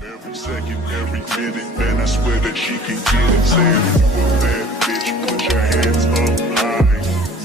Every second, every minute, man, I swear that she can get it. Saying if you a bad bitch, put your hands up high,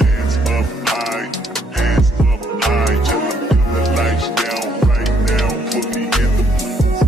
hands up high, hands up high. Tell them dim the lights down right now, put me in the mood.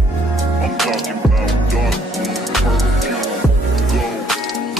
I'm talking about dark room, perfume,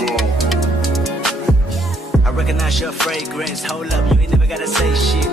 go, go. I recognize your fragrance, hold up, you ain't never gotta say shit,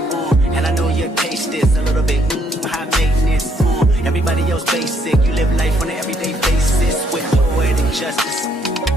and I know your taste is a little bit, high maintenance, everybody else basic, you live life on an everyday basis, with poetic justice,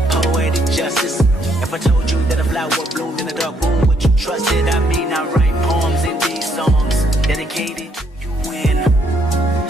poetic justice. If I told you that a flower bloomed in a dark room, would you trust it? I mean, I write poems in these songs, dedicated to you, and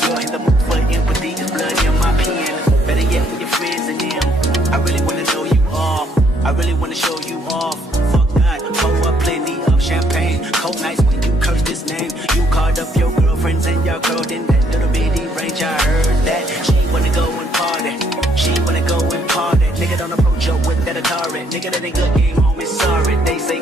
you're in the mood for empathy, there's blood in my pen, better yet with your friends and them, I really wanna know you all, I really wanna show you off. Fuck God, pour up plenty of champagne. Cold nights when you curse this name. You called up your girlfriends and your girl in that little bitty range. I heard that she wanna go and party. She wanna go and party. Nigga don't approach her with that Atari. Nigga that ain't good game home is sorry. They say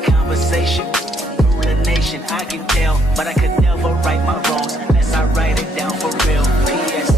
conversation rule a nation. I can tell, but I could never right my wrongs unless I write it down for real. P.S.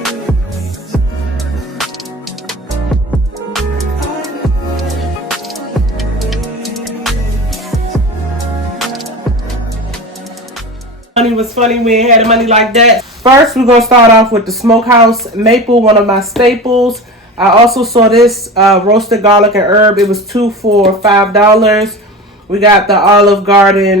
Money was funny. We ain't had money like that. First, we're gonna start off with the Smokehouse Maple, one of my staples. I also saw this roasted garlic and herb. It was 2 for $5. We got the Olive Garden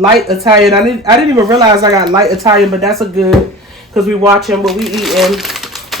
light Italian. I didn't even realize I got light Italian, but that's a good because we watching what we eating.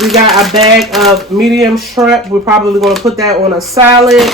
We got a bag of medium shrimp. We're probably gonna put that on a salad.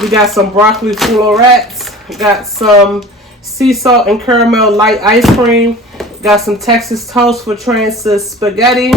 We got some broccoli florets. We got some sea salt and caramel light ice cream. Got some Texas toast for Trance's spaghetti.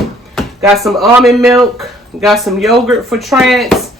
Got some almond milk. Got some yogurt for Trance.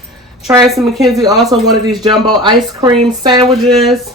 Trance and Mackenzie also wanted these jumbo ice cream sandwiches.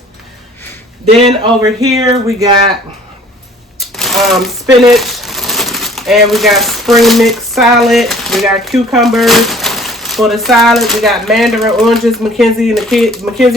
Then over here we got spinach, and we got spring mix salad. We got cucumbers for the salad. We got mandarin oranges. Mackenzie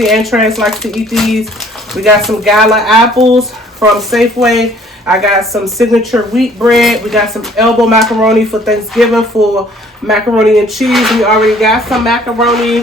and Trance likes to eat these. We got some gala apples from Safeway. I got some signature wheat bread. We got some elbow macaroni for Thanksgiving for macaroni and cheese. We already got some macaroni.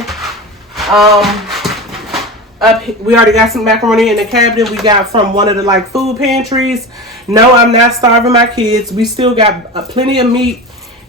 We already got some macaroni in the cabinet. We got from one of the food pantries. No, I'm not starving my kids. We still got plenty of meat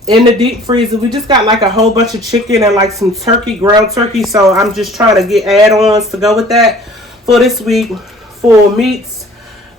in the deep freezer. We just got a whole bunch of chicken and some turkey, ground turkey. So I'm just trying to get add-ons to go with that. For this week, for meats,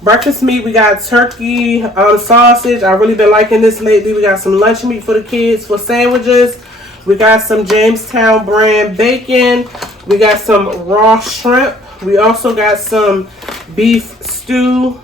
breakfast meat, we got turkey, sausage. I've really been liking this lately. We got some lunch meat for the kids for sandwiches. We got some Jamestown brand bacon. We got some raw shrimp. We also got some beef stew.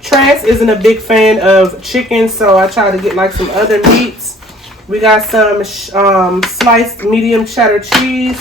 Trance isn't a big fan of chicken, so I try to get some other meats. We got some sliced medium cheddar cheese.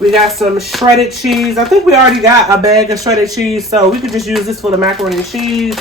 We got some shredded cheese. I think we already got a bag of shredded cheese, so we could just use this for the macaroni and cheese.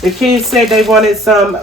The kids said they wanted some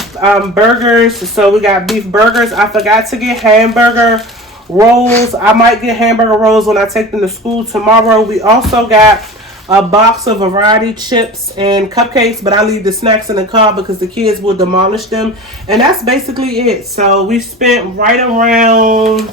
burgers, so we got beef burgers. I forgot to get hamburger rolls. I might get hamburger rolls when I take them to school tomorrow. We also got a box of variety chips and cupcakes, but I leave the snacks in the car because the kids will demolish them. And that's basically it. So we spent right around...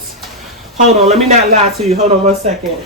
Hold on, let me not lie to you. Hold on one second.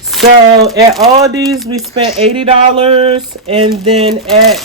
So at Aldi's we spent $80, and then at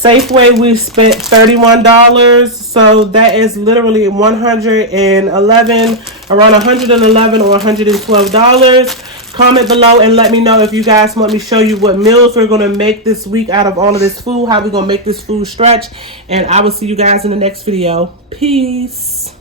Safeway we spent $31. So that is literally 111, around 111 or $112. Comment below and let me know if you guys want me to show you what meals we're going to make this week out of all of this food, how we're going to make this food stretch. And I will see you guys in the next video. Peace.